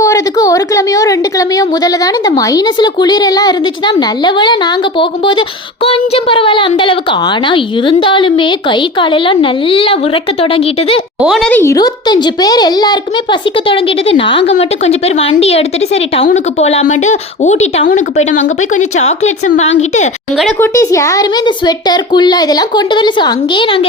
போறதுக்கு ஒரு கிழமையோ 2 கிழமையோ முதல்ல தானே இந்த மைனஸ்ல குளிர் எல்லாம் இருந்துச்சுன்னா நல்ல வேளை நாங்க போகும்போது கொஞ்சம் பரவாயில்ல அந்த அளவுக்கு. ஆனா இருந்தாலுமே கை காலெல்லாம் நல்லா விறக்க தொடங்கிட்டது. போனது 25 பேர், எல்லாருக்குமே பசிக்க தொடங்கிட்டது. நாங்க மட்டும் கொஞ்சம் பேர் வண்டி எடுத்துட்டு சரி டவுனுக்கு போலாமட்டு ஊட்டி டவுனுக்கு போயிட்டோம். அங்க போய் கொஞ்சம் சாக்லேட்ஸும் வாங்கிட்டு எங்கட குட்டீஸ் யாருமே இந்த ஸ்வெட்டர் குல்லா இதெல்லாம் கொண்டு வரல. ஸோ அங்கேயே நாங்க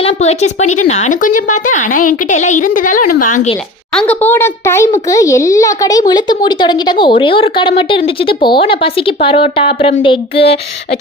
எல்லாம் பர்ச்சேஸ் பண்ணிட்டு நானும் கொஞ்சம் பார்த்தேன். ஆனா என்கிட்ட எல்லாம் இருந்ததால ஒன்றும் வாங்கல. அங்கே போன டைமுக்கு எல்லா கடையும் இழுத்து மூடி தொடங்கிட்டாங்க. ஒரே ஒரு கடை மட்டும் இருந்துச்சு. போன பசிக்கு பரோட்டா, அப்புறம் இந்த எக்கு,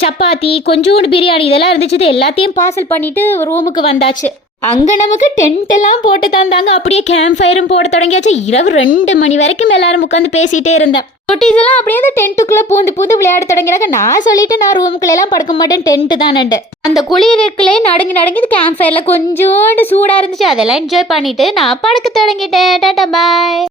சப்பாத்தி, கொஞ்சோண்டு பிரியாணி இதெல்லாம் இருந்துச்சு. எல்லாத்தையும் பார்சல் பண்ணிட்டு ரூமுக்கு வந்தாச்சு. அங்கே நமக்கு டென்ட் எல்லாம் போட்டு தந்தாங்க. அப்படியே கேம்ப் ஃபயரும் போட தொடங்கியாச்சு. இரவு 2 மணி வரைக்கும் எல்லாரும் உட்காந்து பேசிட்டே இருந்தேன். குட்டீஸ் எல்லாம் அப்படியே அந்த டென்ட்டுக்குள்ளே பூந்து விளையாட தொடங்கிறாங்க. நான் சொல்லிட்டு நான் ரூமுக்குள்ள எல்லாம் படுக்க மாட்டேன், டென்ட்டு தானேண்டு. அந்த குளிருக்குள்ளே நடுங்கி கேம்ப் ஃபயர்ல கொஞ்சோண்டு சூடாக இருந்துச்சு. அதெல்லாம் என்ஜாய் பண்ணிட்டு நான் படுக்க தொடங்கிட்டேன். டாடா பாய்.